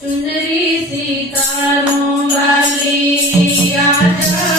सुंदरी सीतारों वाली आत्मा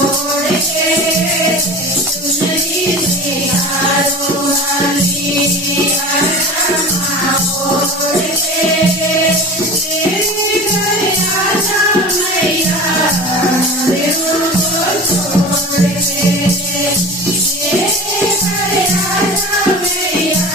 ओढ़ के सुंदरी सीतारों वाली आत्मा ओढ़ के तेरे घर आजा मैया देवों को छोड़ के तेरे घर आजा मैया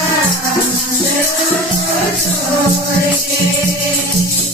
देवों को छोड़ के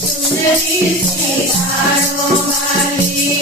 सुंदरी सीतारों वाली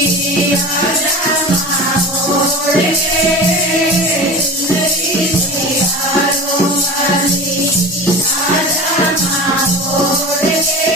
आत्मा ओढ़ के सुंदरी सीतारों वाली आत्मा ओढ़ के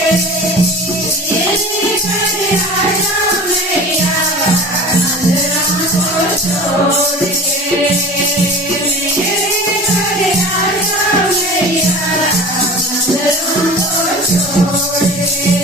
तेरे घर आजा मैया अंधराम को छोड़ के मेरे घर आजा मैया अंधराम को छोड़ के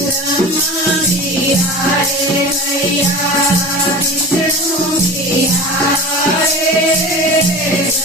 ब्रह्मा भी आए मैया विष्णु भी आए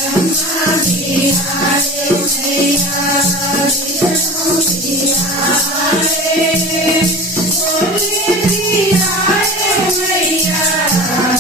ब्रह्मा भी आए मैया विष्णु भी आए भोले भी आए मैया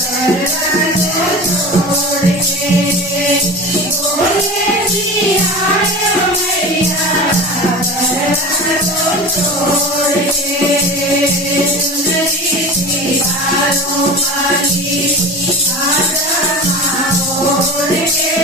दरबार को छोड़ के भोले भी आए मैया दरबार को छोड़ के सुंदरी सीतारों वाली आत्मा ओढ़ के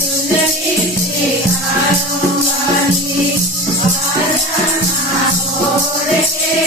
सुंदरी सीतारों वाली आत्मा ओढ़ के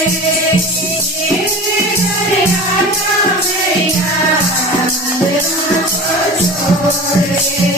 तेरे घर आजा मैया अंधराम को छोड़ के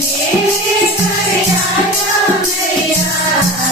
मेरे घर आजा मैया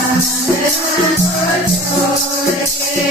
अंधराम को छोड़ के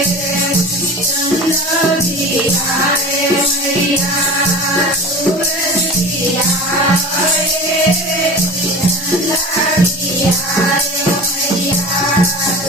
चंदा भी आए मैया सूरज भी आए चंदा भी आए मैया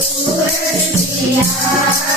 सूरज भी आए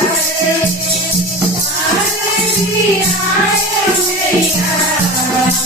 तारे भी आए मैया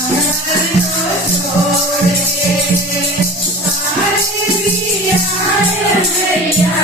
अंबर को छोड़ के तारे भी आए मैया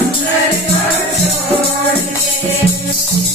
अंबर को छोड़ के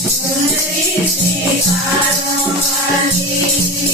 सुंदरी सीतारों वाली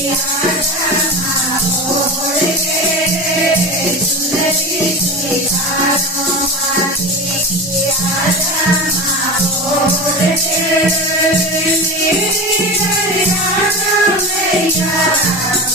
आत्मा ओढ़ के सुंदरी सीतारों वाली आत्मा ओढ़ के मेरे घर आजा मैया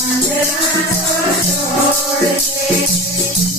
अंधराम को छोड़ के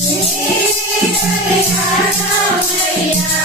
मेरे घर आजा मैया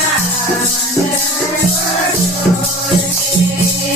अंधराम को छोड़ के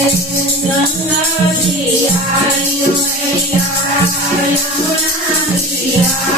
गंगा भी आई मैया यमुना भी आई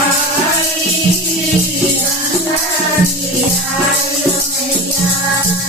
गंगा भी आई मैया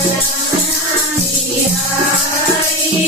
यमुना भी आई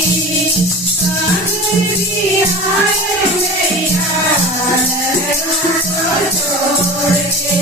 कांवर भी आए मैया दरबार को छोड़ के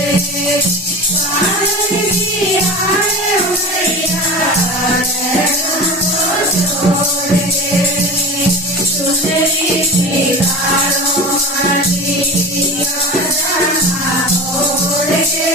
कांवर भी आए मैया दरबार को छोड़ के सुंदरी सीतारों वाली आत्मा ओढ़ के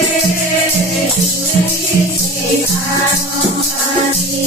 सुंदरी सीतारों वाली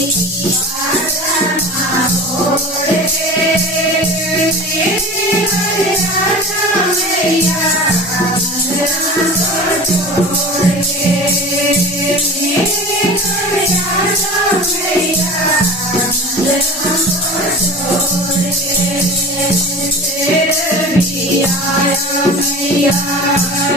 आत्मा ओढ़ के तेरे घर आजा मैया अंधराम को छोड़ के मेरे घर आजा मैया अंधराम को छोड़ के तेरे भी आया मैया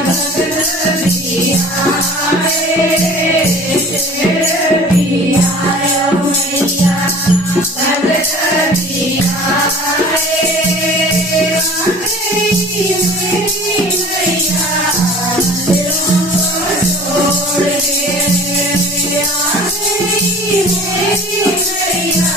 भगत भी आए तेरे भी आया मैया भगत भी आए मेरी मैया अंधरों को छोड़ के मेरी मैया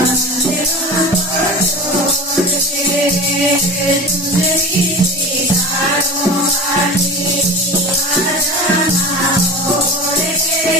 अंधरों को छोड़ के सुंदरी सीतारों वाली आत्मा ओढ़ के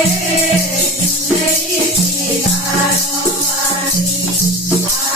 सुंदरी सीतारों वाली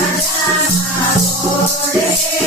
आत्मा ओढ़ के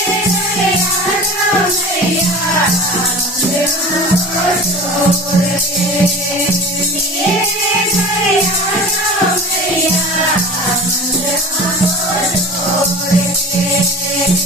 मेरे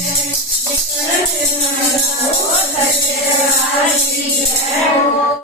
રે